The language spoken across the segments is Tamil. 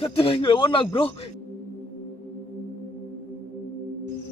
சத்தியமா இங்க ஓடுனாங்க ப்ரோ.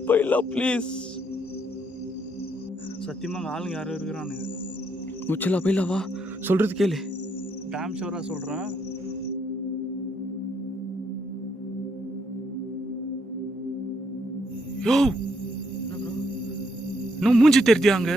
போயிடலாம் ப்ளீஸ். சத்தியமாக அங்கே ஆளுங்க யாரும் இருக்கிறானுங்க. முச்சலா போயிடலாம் வா, சொல்றது கேளு. டேம் ஷோராக சொல்கிறேன். யோ இன்னும் மூஞ்சி தெரியாங்க.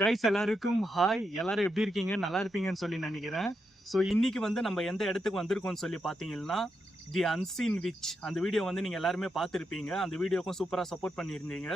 கைஸ் எல்லாருக்கும் ஹாய். எல்லாரும் எப்படி இருக்கீங்க? நல்லா இருப்பீங்கன்னு சொல்லி நினைக்கிறேன். ஸோ இன்னைக்கு வந்து நம்ம எந்த இடத்துக்கு வந்திருக்கோம்னு சொல்லி பார்த்தீங்கன்னா தி அன்சீன் விச். அந்த வீடியோ வந்து நீங்கள் எல்லாருமே பார்த்துருப்பீங்க. அந்த வீடியோக்கும் சூப்பராக சப்போர்ட் பண்ணியிருந்தீங்க.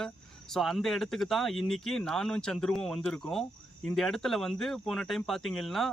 ஸோ அந்த இடத்துக்கு தான் இன்னைக்கு நானும் சந்துருவும் வந்திருக்கோம். இந்த இடத்துல வந்து போன டைம் பார்த்தீங்கன்னா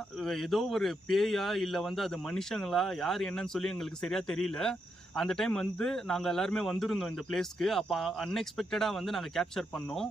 ஏதோ ஒரு பேயா இல்லை வந்து அது மனுஷங்களா யார் என்னன்னு சொல்லி எங்களுக்கு சரியாக தெரியல. அந்த டைம் வந்து நாங்கள் எல்லாருமே வந்திருந்தோம் இந்த பிளேஸ்க்கு. அப்போ அன்எக்ஸ்பெக்டடாக வந்து நாங்கள் கேப்சர் பண்ணோம்.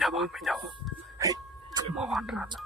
Hey, terima kasih.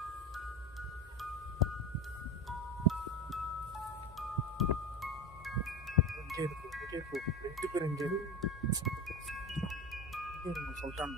சொல்லிட்டான்.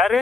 யாரு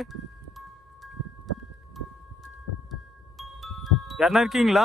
யாருன்னா இருக்கீங்களா?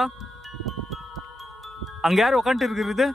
அங்க யாரு உட்காந்துட்டு இருக்கிறது?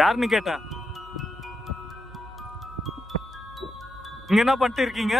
யாருன்னு கேட்டேன். இங்க என்ன பண்ணிட்டு இருக்கீங்க?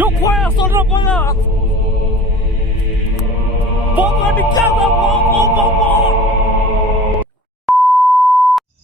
யோ போயா சொல்ற போங்க.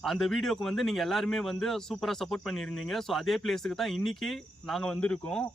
அந்த வீடியோக்கு வந்து நீங்கள் எல்லாருமே வந்து சூப்பராக சப்போர்ட் பண்ணியிருந்தீங்க. ஸோ அதே பிளேஸுக்கு தான் இன்றைக்கி நாங்கள் வந்திருக்கோம்.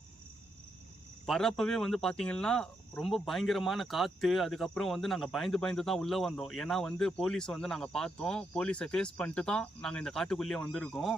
வரப்பவே வந்து பார்த்திங்கன்னா ரொம்ப பயங்கரமான காற்று. அதுக்கப்புறம் வந்து நாங்கள் பயந்து தான் உள்ளே வந்தோம். ஏன்னா வந்து போலீஸ் வந்து நாங்கள் பார்த்தோம். போலீஸை ஃபேஸ் பண்ணிட்டு தான் நாங்கள் இந்த காட்டுக்குள்ளேயே வந்திருக்கோம்.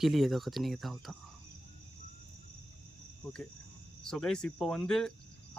கிளி ஏதோ கற்றுனீங்க தான். ஓகே ஸோ கைஸ், இப்போ வந்து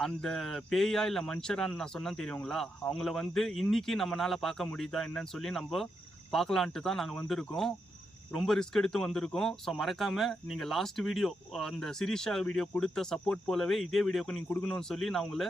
அந்த பேயா இல்லை மனுஷரான்னு நான் சொன்னேன் தெரியுங்களா, அவங்கள வந்து இன்றைக்கி நம்மளால் பார்க்க முடியுதா என்னன்னு சொல்லி நம்ம பார்க்கலான்ட்டு தான் நாங்கள் வந்திருக்கோம். ரொம்ப ரிஸ்க் எடுத்து வந்திருக்கோம். ஸோ மறக்காமல் நீங்கள் லாஸ்ட் வீடியோ அந்த சிரிஷா வீடியோ கொடுத்த சப்போர்ட் போலவே இதே வீடியோக்கு நீங்கள் கொடுக்கணும்னு சொல்லி நான் உங்களை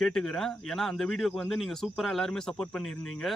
கேட்டுக்கிறேன். ஏன்னா அந்த வீடியோக்கு வந்து நீங்கள் சூப்பராக எல்லாருமே சப்போர்ட் பண்ணியிருந்தீங்க.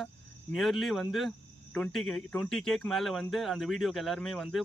நியர்லி வந்து 20K மேலே வந்து அந்த வீடியோக்கு எல்லாருமே வந்து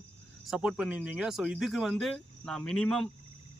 சப்போர்ட் பண்ணியிருந்தீங்க. ஸோ இதுக்கு வந்து நான் மினிமம்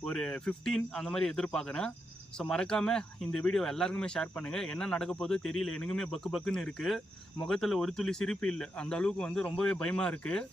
ஒரு 15 அந்த மாதிரி எதிர்பார்க்குறேன். ஸோ மறக்காமல் இந்த வீடியோ எல்லாருக்குமே ஷேர் பண்ணுங்கள். என்ன நடக்க போதோ தெரியல, எனக்குமே பக்குன்னு இருக்குது. முகத்தில் ஒரு துளி சிரிப்பு இல்லை. அந்த அளவுக்கு வந்து ரொம்பவே பயமாக இருக்குது.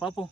பார்ப்போம்,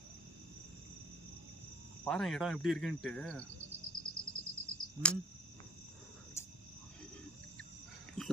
பாரு இடம் எப்படி இருக்குன்ட்டு.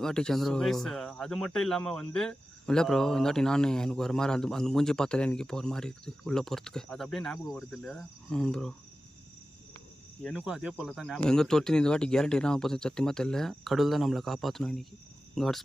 வாட்டி சந்திர அது மட்டும் இல்லாமல் வந்து இல்லை ப்ரோ, இந்த வாட்டி நான் எனக்கு ஒரு மாதிரி அந்த மூஞ்சி பார்த்தாலே எனக்கு இப்போ ஒரு மாதிரி இருக்குது உள்ளே போகிறதுக்கு. அது அப்படியே ஞாபகம் வருது இல்லை? ப்ரோ எனக்கும் அதே போல தான் ஞாபகம். எங்கே தொட்டு இந்த வாட்டி கேரண்டிலாம் போது சத்தியமாக தெரியல. கடவுள் தான் நம்மளை காப்பாற்றணும் இன்னைக்கு. காட்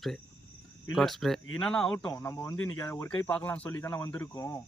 ஸ்ப்ரே என்னன்னா ஆகட்டும், நம்ம வந்து இன்னைக்கு ஒரு கை பார்க்கலாம்னு சொல்லி தானே வந்திருக்கோம்.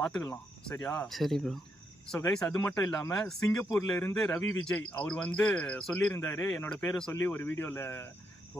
பார்த்துக்கலாம் சரியா? சரி ப்ரோ. ஸோ கைஸ், அது மட்டும் இல்லாமல் சிங்கப்பூரில் இருந்து ரவி விஜய் அவர் வந்து சொல்லியிருந்தார் என்னோட பேரை சொல்லி ஒரு வீடியோவில்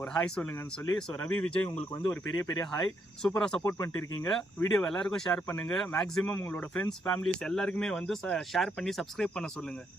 ஒரு ஹாய் சொல்லுங்கன்னு சொல்லி. ஸோ ரவி விஜய் உங்களுக்கு வந்து ஒரு பெரிய ஹாய். சூப்பராக சப்போர்ட் பண்ணிட்டு இருக்கீங்க. வீடியோவை எல்லாருக்கும் ஷேர் பண்ணுங்கள். மேக்ஸிமம் உங்களோட ஃப்ரெண்ட்ஸ் ஃபேமிலிஸ் எல்லாருக்குமே வந்து ஷேர் பண்ணி சப்ஸ்கிரைப் பண்ண சொல்லுங்கள்.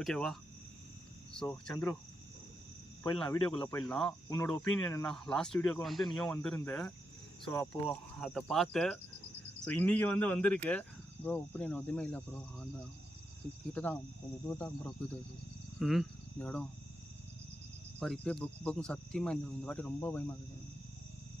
ஓகேவா? ஸோ சந்துரு போயிடலாம், வீடியோக்குள்ளே போயிடலாம். உன்னோட ஒப்பீனியன் என்ன? லாஸ்ட் வீடியோக்கு வந்து நீயும் வந்திருந்த. ஸோ அப்போது அதை பார்த்தேன். ஸோ இன்றைக்கி வந்து வந்திருக்கு ப்ரோ. ஒப்பீனியன் எதுவுமே இல்லை ப்ரோ. அந்த கிட்ட தான் கொஞ்சம் தூரம் தான் ப்ரோ இருக்குது இந்த இடம். பாரு இப்போயே புக்குன்னு சத்தியமாக இந்த வாட்டி ரொம்ப பயமாக இருக்குது.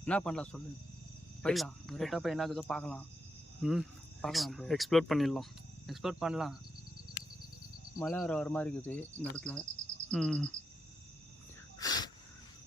என்ன பண்ணலாம் சொல்லு? போயிடலாம் டேரெக்டாக போய் என்ன ஆகுதோ பார்க்கலாம். ப்ரோ. எக்ஸ்ப்ளோர் பண்ணலாம். மழை வர மாதிரி இருக்குது இந்த இடத்துல.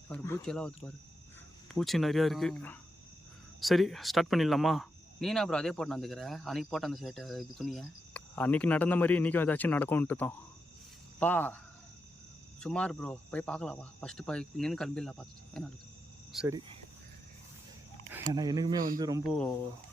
பாரு பூச்சியெல்லாம் வந்து பாரு, பூச்சி நிறையா இருக்குது. சரி ஸ்டார்ட் பண்ணிடலாமா? நீனா ப்ரோ அதே போட்டு வந்துக்கிற அன்றைக்கி போட்ட அந்த ஷர்ட்டு இது துணியை அன்றைக்கி நடந்த மாதிரி இன்றைக்கி ஏதாச்சும் நடக்கும்ன்ட்டு தான். பா சுமார் ப்ரோ போய் பார்க்கலாவா? ஃபஸ்ட்டு போய் நின்று கிளம்பிடலாம் பார்த்துட்டு என்ன இருக்குது. சரி, ஏன்னா எனக்குமே வந்து ரொம்ப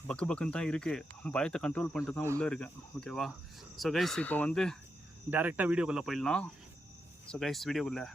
பக்குன்னு தான் இருக்குது. பயத்தை கண்ட்ரோல் பண்ணிட்டு தான் உள்ளே இருக்கேன். ஓகேவா? ஸோ கைஸ் இப்போ வந்து டேரெக்டாக வீடியோக்குள்ளே போயிடலாம். ஸோ கைஸ் வீடியோக்குள்ளே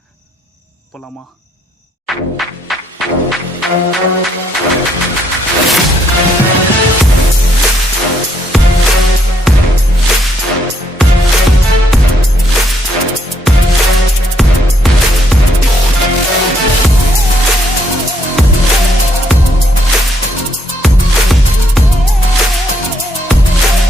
போகலாமா?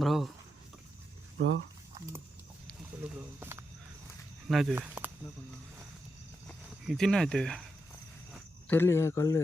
ப்ரோ ப்ரோ சொல்லு ப்ரோ. என்னது என்ன பண்ணலாம்? இது என்ன இது? தெரியலையே கல்.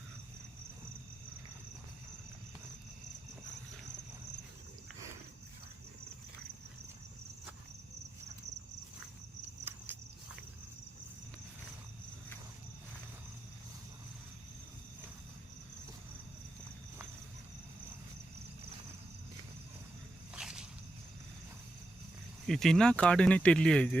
இது என்ன காடுன்னே தெரியலையே. இது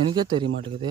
எனக்கே தெரிய மாட்டேங்குது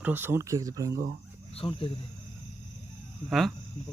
ப்ரோ. சவுண்ட் கேட்குது ப்ரோ, எங்கோ சவுண்ட் கேட்குது.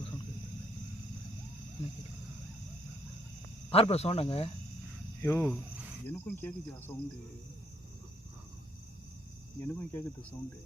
சவுண்ட் கேட்குது பாரு ப்ரோ சவுண்டாங்க. ஐயோ எனக்கும் கேட்குதா சவுண்டு? எனக்கும் கேட்குது சவுண்டு.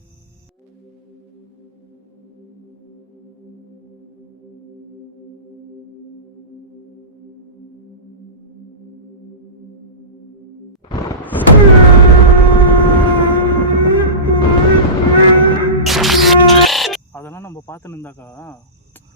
அதெல்லாம் நம்ம பார்த்துன்னு இருந்தாக்கா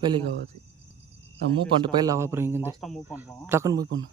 வேலைக்கு ஆகாது. நான் மூவ் பண்ணிட்டு போயிடலாம் அப்புறம் இங்கேருந்து ஃபாஸ்ட்டாக மூவ் பண்ணலாம். டக்குன்னு மூவ் பண்ணு.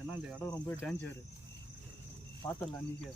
ஏன்னா இந்த இடம் ரொம்ப டேஞ்சரு. பார்த்துடலாம் அன்றைக்கி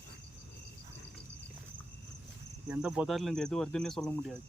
எந்த புதார்லேருந்து எது வருதுன்னே சொல்ல முடியாது.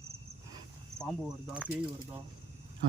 பாம்பு வருதா, பேய் வருதா,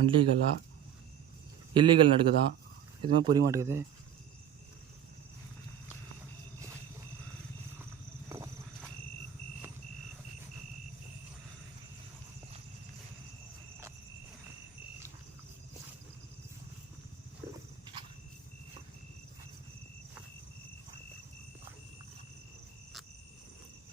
அன்லீகலா இல்லீகல் நடக்குதா எதுவுமே புரிய மாட்டேங்குது.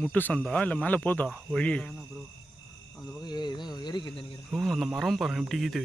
முட்டு சந்தா இல்லை மேலே போதா வழி? ப்ரோ அந்த பக்கம் ஏதோ ஏறிக்குது நினைக்கிறேன். ஓ அந்த மரம் பாருங்க எப்படி இது.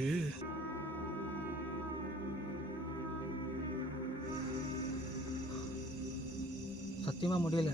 சத்தியமாக முடியல.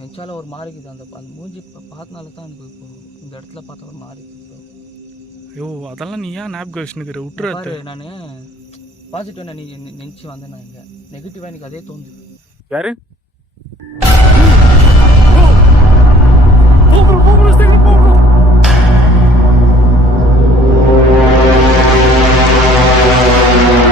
நெச்சால ஒரு மாறிக்குது. அந்த மூஞ்சி பார்த்தனால தான் எனக்கு இப்போ இந்த இடத்துல பார்த்தா ஒரு மாறிக்குது. ஐயோ அதெல்லாம் நீ ஏன் ஞாபகம் வச்சுன்னுக்கிற? விட்டுறாரு. நான் பாசிட்டிவ் நான் நினச்சி வந்தேன். நான் இங்கே நெகட்டிவாக எனக்கு அதே தோணுது. யாரு?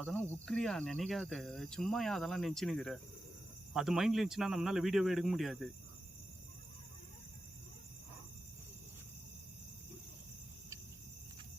அதெல்லாம் விட்டுறியா? நினைக்காத, சும்மா ஏன் அதெல்லாம் நினச்சினுக்கிற? அது மைண்டில் இருந்துச்சுன்னா நம்மளால வீடியோவே எடுக்க முடியாது.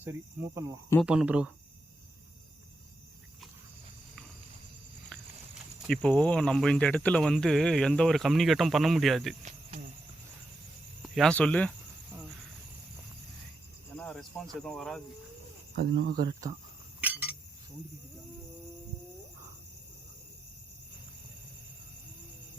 சரி மூவ் பண்ணலாம். மூவ் பண்ணு ப்ரோ. இப்போது நம்ம இந்த இடத்துல வந்து எந்த ஒரு கம்யூனிகேட்டும் பண்ண முடியாது. ஏன் சொல்லு? ஏன்னா ரெஸ்பான்ஸ் எதுவும் வராது. அது இன்னும் கரெக்ட் தான்.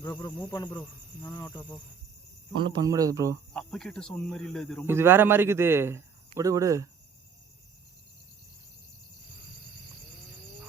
ப்ரோ ப்ரோ மூவ் பண்ணு ப்ரோ. நானும் ஆட்டோ போ. ஒன்றும் பண்ண முடியாது ப்ரோ. அப்போ கேட்ட சவுண்ட் மாதிரி இல்லை இது. ரொம்ப இது வேற மாதிரி இருக்குது. விடு விடு.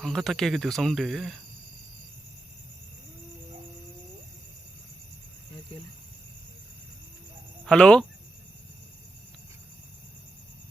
அங்கே தான் கேட்குது சவுண்டு. ஹலோ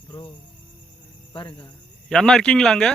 ப்ரோ ப்ரோ பாருங்க. யாருன்னா இருக்கீங்களாங்க?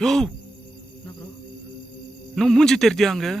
யோ என்ன ப்ரோ? இன்னும் மூஞ்சி தெரியாங்க.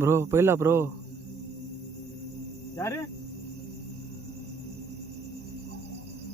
ப்ரோ போயிடலாம் ப்ரோ. யாரு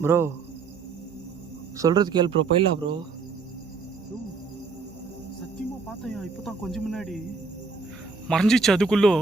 ப்ரோ சொல்கிறது கேள் ப்ரோ, போயிடலாம் ப்ரோ. சத்தியமா பார்த்தேன் இப்போதான் கொஞ்சம் முன்னாடி மறைஞ்சிச்சு. அதுக்குள்ளோ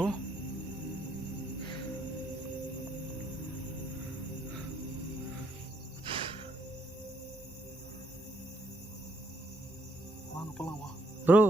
வாங்க போலாம் வா. ப்ரோ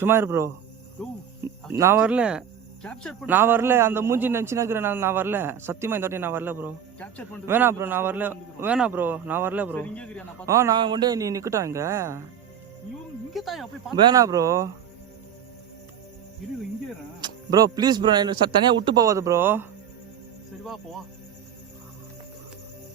சும்மா இரு ப்ரோ. நான் வரல, நான் வரல. அந்த மூஞ்சி நினச்சினாக்கிறேன். நான் வரல, சத்தியமாக இந்த வாட்டி நான் வரல ப்ரோ. வேணாம் ப்ரோ, நான் வரல. வேணாம் ப்ரோ, நான் வரல ப்ரோ. நான் ஒன்றே நீ நிற்கட்டா இங்கே. வேணாம் ப்ரோ. ப்ரோ ப்ளீஸ் ப்ரோ, என்ன தனியாக விட்டு போவாது ப்ரோ.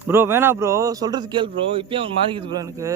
ப்ரோ வேணாம் ப்ரோ, சொல்கிறது கேள் ப்ரோ. இப்பயும் அவன் மாறிக்குது ப்ரோ எனக்கு.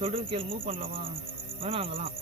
சொல்கிறது கேள், மூவ் பண்ணலாமா? வேணாம் அங்கெல்லாம்.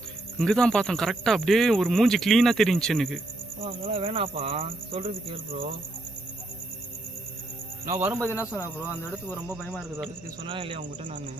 இங்கே தான் பார்த்தேன் கரெக்டாக, அப்படியே ஒரு மூஞ்சி க்ளீனாக தெரிஞ்சிச்சு எனக்கு. அங்கெல்லாம் வேணாப்பா, சொல்கிறது கேள் ப்ரோ. நான் வரும்போது என்ன சொன்னேன் ப்ரோ, அந்த இடத்துக்கு ரொம்ப பயமாக இருக்குது. அதுக்கு சொன்னேன் இல்லையா உங்ககிட்ட நான்.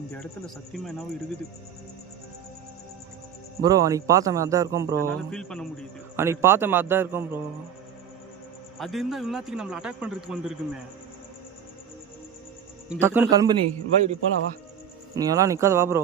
இந்த இடத்துல சத்தியமாக என்னவோ இருக்குது ப்ரோ. அன்றைக்கி பார்த்தமே அதான் இருக்கும் ப்ரோ. ஃபீல் பண்ண முடியுது. அன்றைக்கி பார்த்தமே அதான் இருக்கும் ப்ரோ. அது இருந்தால் எல்லாத்துக்கும் நம்மளை அட்டாக் பண்ணுறதுக்கு வந்துருக்குங்க. டக்குன்னு கிளம்பி நீ வா, இப்படி போகலாம் வா. நீ எல்லாம் நிற்காத வா ப்ரோ.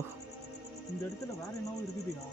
இந்த இடத்துல வேற என்னவோ இருக்குதுயா.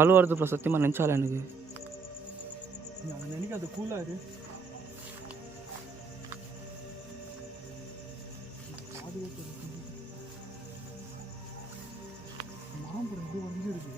அழுவ வருது ப்ரோ, சத்தியமாக நினச்சால எனக்கு. நினைக்க அது கூலா இரு. மாம்பழம் எப்படி வந்து இருக்கு.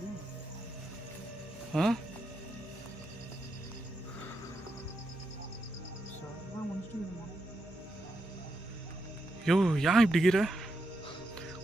யோ ஏன் இப்படி கீரை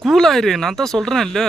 கூலாயிரு. நான் தான் சொல்கிறேன் இல்லை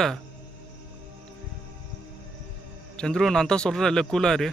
சந்துரு, நான் தான் சொல்கிறேன் இல்லை கூலாயிரு.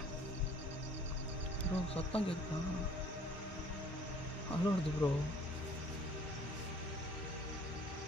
ப்ரோ சத்தம் கேட்குதா? அவ்வளோ வருது ப்ரோ.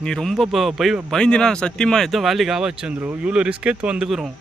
நீ ரொம்ப பயந்தினா சத்தியமாக எதுவும் வேலைக்கு ஆகாது சந்துரு. இவ்வளோ ரிஸ்க் எடுத்து வந்துக்கிறோம்.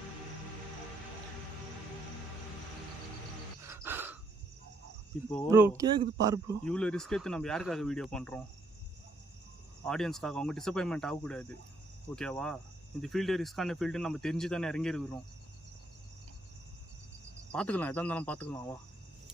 இப்போ ப்ரோ கேக்குது பாரு ப்ரோ. இவ்வளோ ரிஸ்க் எடுத்து நம்ம யாருக்காக வீடியோ பண்ணுறோம்? ஆடியன்ஸ்க்காக. அவங்க டிசப்பாயின்மெண்ட் ஆகக்கூடாது, ஓகேவா? இந்த ஃபீல்டு ரிஸ்க்கான ஃபீல்டு நம்ம தெரிஞ்சு தானே இறங்கியிருக்கிறோம். பார்த்துக்கலாம், எதாக இருந்தாலும் பார்த்துக்கலாம் வா.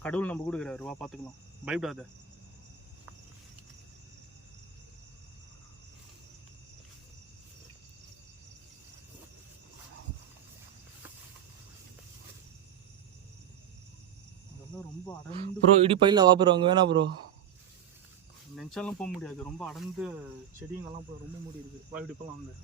கடவுள் நம்ம கொடுக்குறாரு, வா பார்த்துக்கலாம், பயப்படாத. ரொம்ப அடர்ந்து ப்ரோ இடி பையில வா ப்ரோ. அங்கே வேணா ப்ரோ, நினச்சாலும் போக முடியாது. ரொம்ப அடர்ந்து செடிங்கெல்லாம் போய் ரொம்ப மூடி இருக்கு. வா இப்படி போகலாம். அங்கே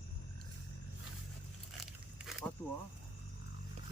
பார்த்துவா.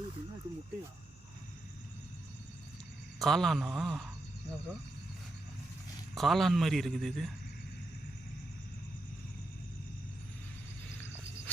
இது முட்டையா காளானா? காளான் மாதிரி இருக்குது இது.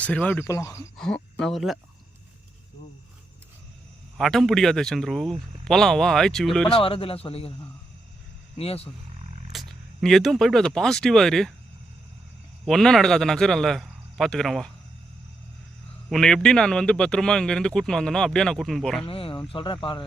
சரி வா இப்படி போகலாம். நான் வரல. அடம் பிடிக்காத சந்துரு, போகலாம் வா. ஆயிடுச்சு இவ்வளோ. நான் வரதில்லை சொல்லிக்கிறேன். நீயே சொல்லு. நீ எதுவும் பயப்படாத, பாசிட்டிவாக இரு. ஒன்றும் நடக்காத, நகரம்ல பார்த்துக்கிறேன் வா. உன்னை எப்படி நான் வந்து பத்திரமா இங்கேருந்து கூட்டின்னு வந்தனோ அப்படியே நான் கூட்டின்னு போகிறேன். நான் சொல்கிறேன் பாரு,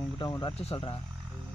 உங்ககிட்ட ஒரு அடிச்சு சொல்கிறேன்.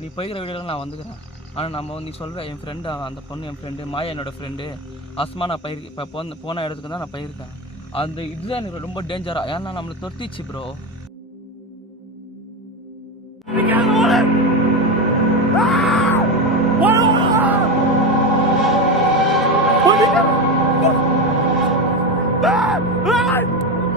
நீ போய்க்கிற வீடியோவில் நான் வந்துக்கிறேன். ஆனால் நம்ம நீ சொல்கிற என் ஃப்ரெண்டு, அந்த பொண்ணு என் ஃப்ரெண்டு, மாயா என்னோடய ஃப்ரெண்டு, அஸ்மா நான் இப்போ போன இடத்துக்கு தான் நான் போயிருக்கேன். அந்த இதுதான் எனக்கு ரொம்ப டேஞ்சராக. ஏன்னா நம்மளை தொத்திச்சு ப்ரோ.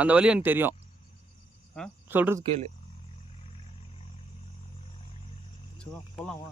அந்த வழி எனக்கு தெரியும். சொல்கிறது கேளு. சரி வா போகலாம் வா,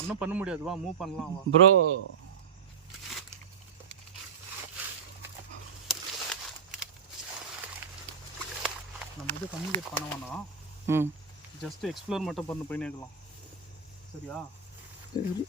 ஒன்றும் பண்ண முடியாது வா, மூவ் பண்ணலாம் வா. ப்ரோ நம்ம எதுவும் கம்யூனிகேட் பண்ண வேணாம், ஜஸ்ட் எக்ஸ்ப்ளோர் மட்டும் பண்ண போய் நேக்கலாம். சரியா? சரி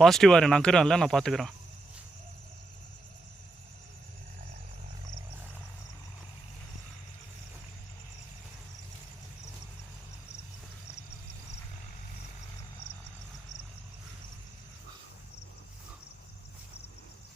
பாசிட்டிவாக இரு, நான் இருக்கிறேன்ல, நான் பார்த்துக்கிறேன்.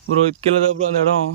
ப்ரோ இது கீழே தான் ப்ரோ அந்த இடம்.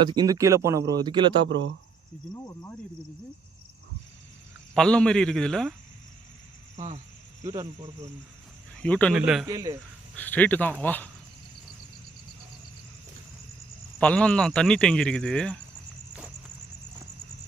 அதுக்கு இந்த கீழே போனேன் ப்ரோ, இது கீழே தான் ப்ரோ. இதுனா ஒரு மாதிரி இருக்குது, இது பள்ளம் மாதிரி இருக்குதுல்ல. யூட்டர்ன் போட ப்ரோ. யூட்டர்ன் இல்லை, கேளு, ஸ்ட்ரெயிட்டு தான் வா. பள்ளம் தான், தண்ணி தேங்கி இருக்குது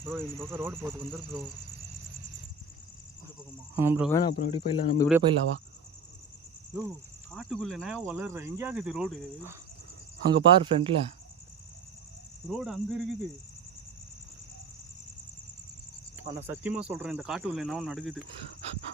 ப்ரோ. இந்த பக்கம் ரோடு போட்டு வந்துரு ப்ரோ. இந்த பக்கமா? ப்ரோ வேணாம், அப்புறம் இப்படி போயிடலாம், நம்ம இப்படியே போயிடலாம் வா. யோ காட்டுக்குள்ளே நான் வளர்ற எங்கேயாகுது ரோடு? அங்கே பாரு ஃப்ரெண்டில் ரோடு அங்கே இருக்குது. ஆனால் சத்தியமாக சொல்கிறேன், இந்த காட்டுக்குள்ளே என்ன நடக்குது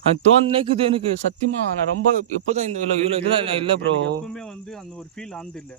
அது தோணுக்குது எனக்கு சத்தியமா. நான் ரொம்ப இப்போதான் இந்த இவ்வளோ இதெல்லாம் இல்லை ப்ரோ. எப்பவுமே வந்து அந்த ஒரு ஃபீல் ஆனது இல்லை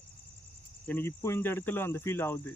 எனக்கு. இப்போ இந்த இடத்துல அந்த ஃபீல் ஆகுது,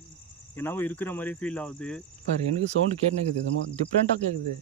என்னவோ இருக்கிற மாதிரி ஃபீல் ஆகுது பாரு. எனக்கு சவுண்டு கேட்டுனேக்குது, என்னமோ டிஃப்ரெண்ட்டாக கேட்குது.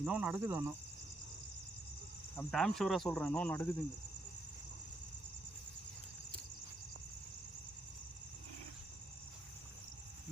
இன்னும் நடக்குது, ஆனால் நான் டேம் ஷூராக சொல்கிறேன், இன்னும் நடக்குதுங்க.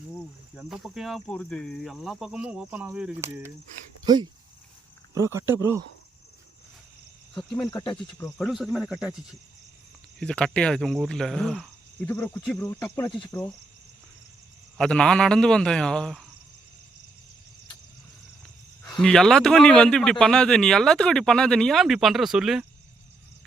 ஓ எந்த பக்கம் போகிறது? எல்லா பக்கமும் ஓப்பனாகவே இருக்குது. ஹேய் ப்ரோ, கட்டை ப்ரோ, சத்தியமே கட்டாச்சிச்சு ப்ரோ. கடவுள் சத்தியமே கட்டாச்சிச்சு. இது கட்டையா இது உங்கள் ஊரில்? இது ப்ரோ குச்சி ப்ரோ, டப்புன்னு வச்சிச்சு ப்ரோ. அது நான் நடந்து வந்தேன்யா. நீ எல்லாத்துக்கும் நீ வந்து இப்படி பண்ணாத, நீ எல்லாத்துக்கும் இப்படி பண்ணாத. நீ ஏன் இப்படி பண்ணுற சொல்லு?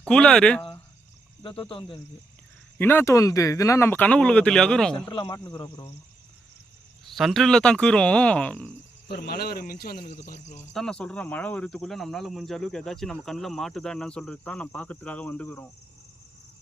கூலாரு இதை தோந்து எனக்கு என்ன தோணுது? இதுனா நம்ம கனவு உலகத்தில் ஆகுறோம். சென்டரில் மாட்டுனுக்குறோம் ப்ரோ. சென்டரில் தான் கூறோம். ஒரு மழை வர மிஞ்சி வந்துருக்குது பாரு ப்ரோ. தான் நான் சொல்கிறேன், மழை வரத்துக்குள்ளே நம்மளால் முடிஞ்ச அளவுக்கு ஏதாச்சும் நம்ம கண்ணில் மாட்டுதா என்னன்னு சொல்கிறது தான் நம்ம பார்க்கறதுக்காக வந்துக்கிறோம்.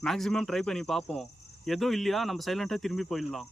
மேக்ஸிமம் ட்ரை பண்ணி பார்ப்போம். எதுவும் இல்லையா நம்ம சைலண்ட்டாக திரும்பி போயிடலாம்.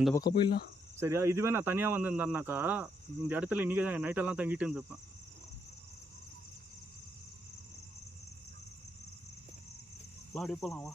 அந்த பக்கம் போயிடலாம். சரியா? இதுவே நான் தனியாக வந்திருந்தேன்னாக்கா இந்த இடத்துல இன்றைக்கி தான் நைட்டெல்லாம் தங்கிட்டு இருந்துப்பேன். வா அப்படியே போகலாம் வா.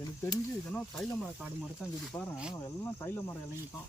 எனக்கு தெரிஞ்சு இதெல்லாம் தைல மர காடு மாதிரி தான் இருக்குது பாரு. எல்லாம் தைல மரம் இலைங்க தான்,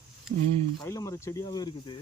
தைல மர செடியாகவே இருக்குது.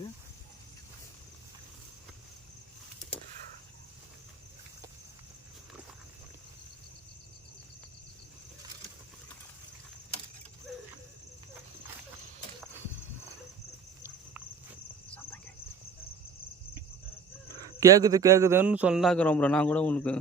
கேட்குதுன்னு சொன்னாக்கிறோம் ப்ரோ. நான் கூட உனக்கு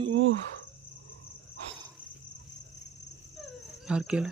ஐயோ யார் கேளு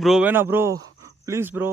ப்ரோ. வேணா ப்ரோ, ப்ளீஸ் ப்ரோ.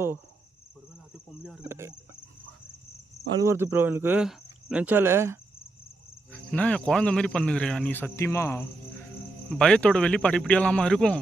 அழுவுறது ப்ரோ எனக்கு நினச்சாலே. என்ன குழந்த மாதிரி பண்ணுகிறியா நீ? சத்தியமா பயத்தோட வெளிப்பாடு இப்படியெல்லாமா இருக்கும்?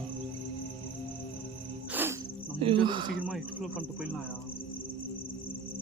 சீக்கிரமாக எக்ஸ்ப்ளோர் பண்ணிட்டு போயிடலாம்யா.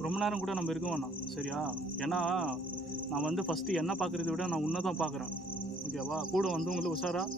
ரொம்ப நேரம் கூட நம்ம இருக்க வேணாம் சரியா? ஏன்னா நான் வந்து ஃபஸ்ட்டு என்ன பார்க்குறத விட நான் உன்னை தான் பார்க்குறேன். ஓகேவா? கூட வந்து உங்களை உஷாராக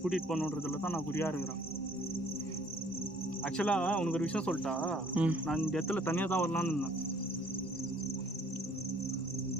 கூட்டிகிட்டு பண்ணுன்றதுல தான் நான் குறியாக இருக்கிறேன். ஆக்சுவலாக உனக்கு ஒரு விஷயம் சொல்லிட்டா, நான் இந்த இடத்துல தனியாக தான் வரலான்னு இருந்தேன்.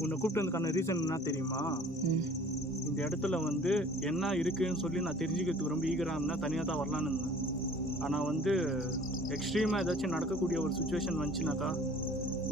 உன்னை கூப்பிட்டு வந்ததுக்கான ரீசன் என்ன தெரியுமா? இந்த இடத்துல வந்து என்ன இருக்குதுன்னு சொல்லி நான் தெரிஞ்சுக்கிறதுக்கு ரொம்ப ஈகராக இருந்தேன். தனியாக தான் வரலான்னு இருந்தேன். ஆனால் வந்து எக்ஸ்ட்ரீமாக ஏதாச்சும் நடக்கக்கூடிய ஒரு சுச்சுவேஷன் வந்துச்சுனாக்கா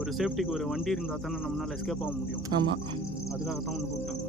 ஒரு சேஃப்டிக்கு ஒரு வண்டி இருந்தால் தானே நம்மளால் எஸ்கேப் ஆக முடியும். ஆமாம், அதுக்காக தான் ஒன்று கூப்பிட்டேன்.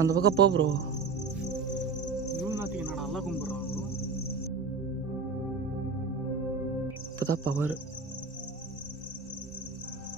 அந்த பக்கம் போ ப்ரோ. இவனாத்துக்கு என்னடா நல்லா கும்பிட்றாங்க. இப்போதான் பவர்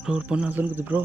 ப்ரோ. ஒரு பொண்ணு அது இருக்குது ப்ரோ.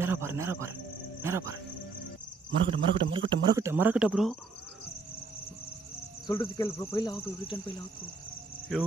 நேராக பாரு, நேராக பாரு, நேராக பாரு. மறக்கட்ட ப்ரோ. சொல்கிறது கேளு ப்ரோ. போயில ஆகுது, ரிட்டர்ன் போயில ஆகுது. ஐயோ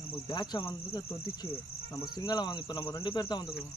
நம்ம பேட்சாக வந்ததுக்கு தொத்திச்சு. நம்ம சிங்களாக வந்து இப்போ நம்ம 2 பேர் தான் வந்துக்கிறோம்.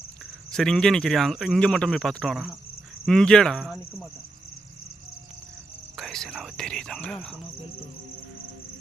சரி இங்கே நிற்கிறியா? இங்கே மட்டும் போய் பார்த்துட்டு வரேன். இங்கேடா நான் நிற்க மாட்டேன். கைஸ் என்ன தெரியுதாங்க? சொன்னால் கேள் ப்ரோ.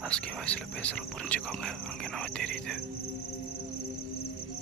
அஸ்கி வாய்ஸில் பேசுகிறேன், புரிஞ்சுக்கோங்க. அங்கே என்ன தெரியுது?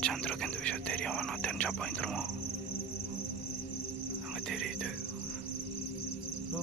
சந்திரக்கு இந்த விஷயம் தெரியாம நான் தெரிஞ்சா பயந்துருவோம். அங்கே தெரியுது ப்ரோ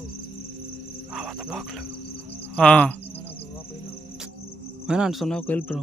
அவத்தை பார்க்கல. வேணாம் ப்ரோ வா போயிடலாம். வேணான்னு சொன்னா கோயில் ப்ரோ.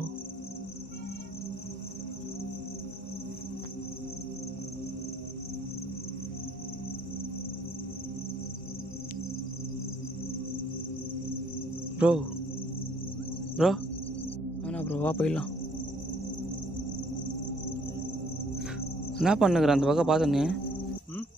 ப்ரோ ப்ரோ வேணா ப்ரோ வா போயிடலாம். என்ன பண்ணுகிறேன் அந்த பக்கம் பார்த்து நீ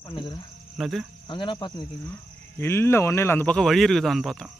பண்ணுகிறேன் என்னது அங்கே என்ன பார்த்துருக்கீங்க? இல்லை ஒன்றும் இல்லை, அந்த பக்கம் வழி இருக்குதான்னு பார்த்தேன்.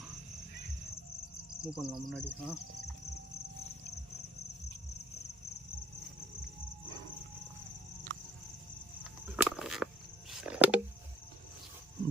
மூவ் பண்ணலாம் முன்னாடி.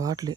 பாட்டிலு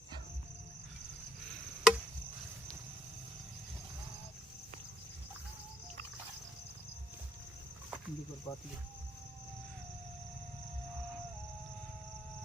ஒரு பாட்டிலு.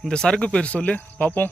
இந்த சரக்கு பேர் சொல்லு பார்ப்போம்.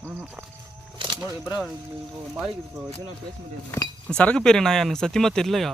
ப்ரோ இப்போ மாறிக்குது ப்ரோ, இது நான் பேச முடியாது. சரக்கு பேர் என்ன எனக்கு சத்தியமாக தெரியலையா?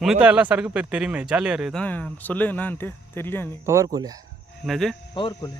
உனக்கு தான் எல்லாம் சரக்கு பேர் தெரியுமே, ஜாலியாக தான் சொல்லு என்னான்ட்டு தெரியலையா நீ? பவர் கூலு. என்னது பவர் கூலு?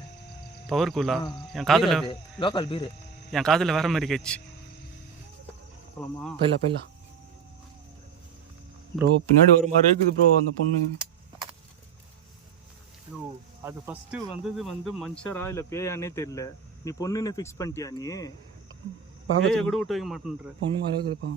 பவர் கூலா? என் காதில் லோக்கல் பீரு. என் காதில் வேற மாதிரி கேச்சு. போலாமா? போயிடலாம் ப்ரோ. பின்னாடி ஒரு மாதிரி இருக்குது ப்ரோ அந்த பொண்ணு. ஓ அது ஃபஸ்ட்டு வந்து மனுஷரா இல்லை பேயானே தெரியல. நீ பொண்ணுன்னு ஃபிக்ஸ் பண்ணிட்டியா? நீ பேயை கூட விட்டு வைக்க மாட்டேன்ற. பொண்ணு மாதிரி இருக்குதுப்பா.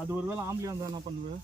அது ஒரு வேளை ஆம்பளையா இருந்தால் என்ன பண்ணுவேன்?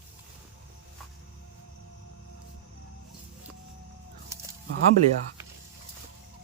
ஆம்பளையா?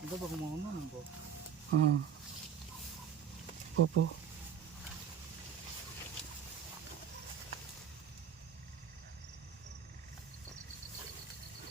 இந்த பக்கமாக வந்தால் நம்ம போ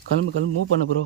கிளம்பு மூவ் பண்ண ப்ரோ.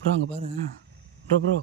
ப்ரோ அங்கே பாரு ப்ரோ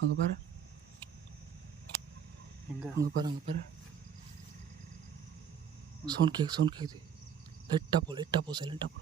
அங்கே பாரு. எங்கே? அங்கே பாரு சவுண்ட் கேட்குது. லைட்டாக போ சைலண்டாக போ.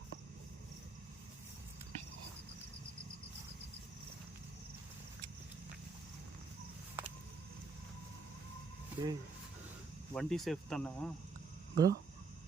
டேய் வண்டி சேஃப் தானே ப்ரோ?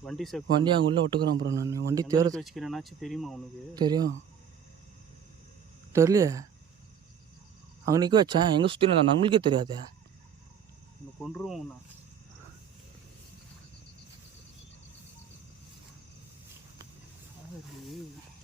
வண்டி சேஃப். வண்டி அங்கே உள்ளே ஒட்டுக்கிறேன் ப்ரோ. நான் வண்டி தேர்வு வச்சுக்கிறேன்னாச்சும் தெரியுமா உனக்கு? தெரியும். தெரியலையே, அங்கே நிற்க வச்சேன். எங்கே சுற்றி இருந்தா நம்மளுக்கே தெரியாது. கொண்டுருவோம் நான்.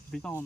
இப்படிதான்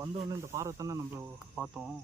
வந்தோடனே இந்த பாறை தானே நம்ம பார்த்தோம்.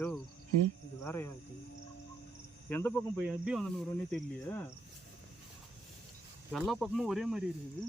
யோ இது வேறையா இருக்கு. எந்த பக்கம் போய் எப்படி வந்தோன்னே தெரியலையே. எல்லா பக்கமும் ஒரே மாதிரி இருக்குது.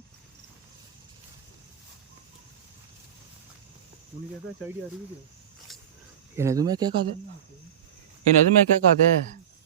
உனக்கு ஏதாச்சும் ஐடியா இருக்குது? என்ன எதுவுமே கேட்காதே.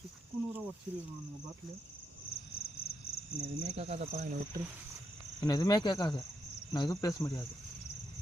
சுக்குநூறாக உடச்சிருக்காங்க பாட்டில். என்ன எதுவுமே கேட்காதப்பா, என்னை விட்டுரு. என்ன எதுவுமே கேட்காத, நான் எதுவும் பேச முடியாது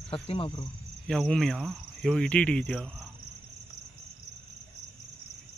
சத்தியமா ப்ரோ. ஏன் ஊமையா? யோ இடி இடிக்குதியா?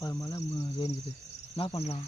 அது மழை வேணுக்குது, என்ன பண்ணலாம்?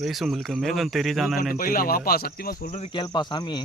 வயசு உங்களுக்கு மேகம் தெரியுதானே? போயிடலாம் வாப்பா, சத்தியமாக சொல்கிறது கேள்ப்பா சாமி.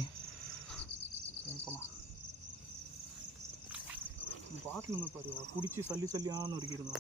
பாட்டில் பாரு குடிச்சு சல்லியான்னு இருக்கிறாங்க.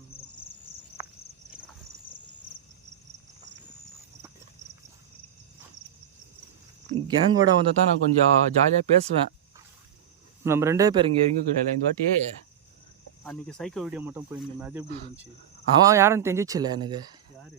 கேங்கோட வந்தால் தான் நான் கொஞ்சம் ஜாலியாக பேசுவேன். நம்ம 2 பேர் இங்கே கிடையாது இந்த வாட்டி. அன்றைக்கி சைக்கோ வீடியோ மட்டும் போயிருந்தேன், அது எப்படி இருந்துச்சு? அவன் யாருன்னு தெரிஞ்சிச்சுல்ல எனக்கு. யார்?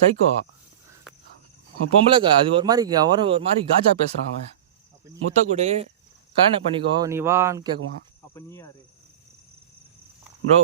சைக்கோ பொம்பளை. அது ஒரு மாதிரி காஜா பேசுகிறான் அவன். முத்தக்குடி கல்யாணம் பண்ணிக்கோ நீ வான்னு கேட்குவான். அப்போ நீ யாரு ப்ரோ?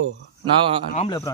நான் ஆம்பளை ப்ரோ.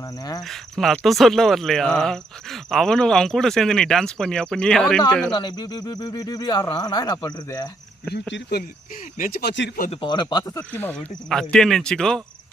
நான் அத்தை சொல்ல வரலையா? அவன் கூட சேர்ந்து நீ டான்ஸ் பண்ணி அப்போ நீ யாருன்னு இப்படி ஆடுறான். நான் என்ன பண்ணுறது? சிரிப்பு வந்து அவனை பார்த்து சத்தியமாக விட்டு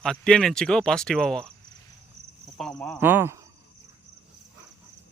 அத்தையே நினச்சிக்கோ பாசிட்டிவாவா அப்பலாமா?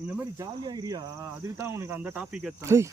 இந்த மாதிரி ஜாலியாக இரியா. அதுக்கு தான் உனக்கு அந்த டாபிக் எடுத்தேன்.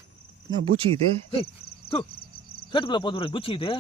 என்ன பூச்சி இது? கேட்டுக்குள்ளே போது பூச்சி இது.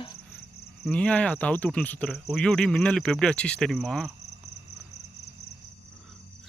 நீ ஆயா தவுத்து விட்டுன்னு சுற்றுற? ஒய்யோடி மின்னல் இப்போ எப்படி அச்சிச்சு தெரியுமா?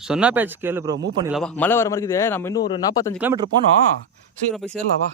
சொன்னா பேச்சு கேளு ப்ரோ. மூவ் பண்ணிடலாம் வா. மழை வர மாதிரி இருக்குது. நம்ம இன்னும் ஒரு 45 கிலோமீட்டர் போனோம். சீக்கிரம் போய் சேரலாம் வா.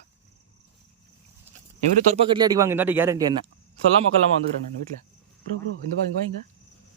எங்கள் வீட்டு தொற்பக்கட்டிலே அடிக்குவாங்க இந்த வாட்டி கேரண்டி. என்ன சொல்லாமல் கொல்லாமல் வந்துக்கிறேன் நான் வீட்டில். ப்ரோ இந்த பாரு, இங்கே வாங்க.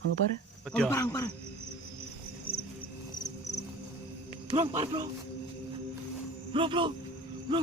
அங்கே பாரு ப்ரோ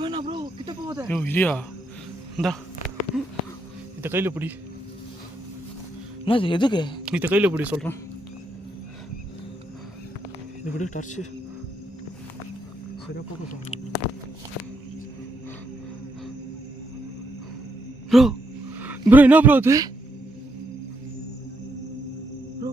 வேணா ப்ரோ, கிட்ட போகாத. இல்லையா? இந்தா இதை கையில் பிடி. என்னது எதுக்கு? இதை கையில் பிடி சொல்கிறேன். இது விடு டர்ச்சு சரியா போக சொல்லுங்க. ப்ரோ ப்ரோ என்ன ப்ரோ அது? ப்ரோ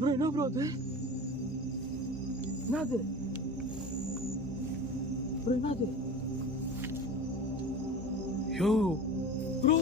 ப்ரோ என்ன ப்ரோ அது? என்னது ப்ரோ என்னது? யோ ப்ரோ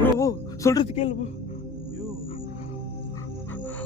ப்ரோ சொல்றது கேளு ப்ரோ. யோ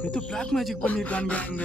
ஏதோ பிளாக் மேஜிக் பண்ணியிருக்காங்க இங்க.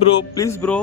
ப்ரோ ப்ளீஸ் ப்ரோ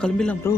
கிளம்பிடலாம் ப்ரோ.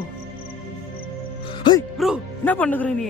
ஹேய் ப்ரோ என்ன பண்ணுகிற நீ?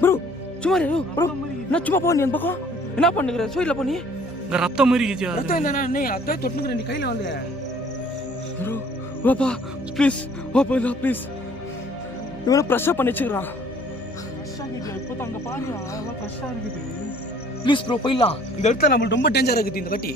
ப்ரோ சும்மா ப்ரோ நான் சும்மா போ. நீ அந்த பக்கம் என்ன பண்ணுகிற? சோயில போ. நீ இங்க ரத்தம் மாதிரி இருக்கியா? ரத்தம் என்ன நீ அத்தை தொட்டுனுகிற நீ கையில வந்து. ப்ரோ வாப்பா ப்ளீஸ் வாப்பா இல்லை ப்ளீஸ். இவனை ப்ரெஷ்ஷாக பண்ணி வச்சுக்கிறான். இப்போ அங்கே பாருங்க அதெல்லாம் ஃப்ரெஷ்ஷாக இருக்குது. ப்ளீஸ் ப்ரோ போயிடலாம். இந்த இடத்துல நம்மளுக்கு ரொம்ப டேஞ்சராக இருக்குது இந்த வாட்டி.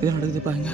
இது நடக்குது பாருங்க.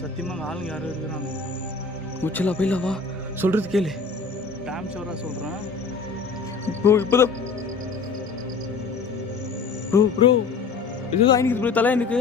சத்தியமாக ஆளுங்க யாரும் இருக்கிறாங்க. உச்சலா போயிடலாம் வா. சொல்றது கேளு. டேம் ஷோராக சொல்கிறேன் ப்ரோ இப்போதான் ப்ரோ இதுதான் ஆயினுக்குது ப்ரோ தலை எனக்கு.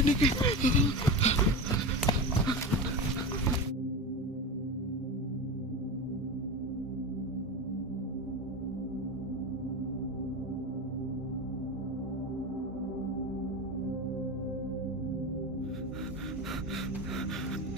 இன்னைக்கு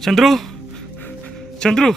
சந்துரு சந்துரு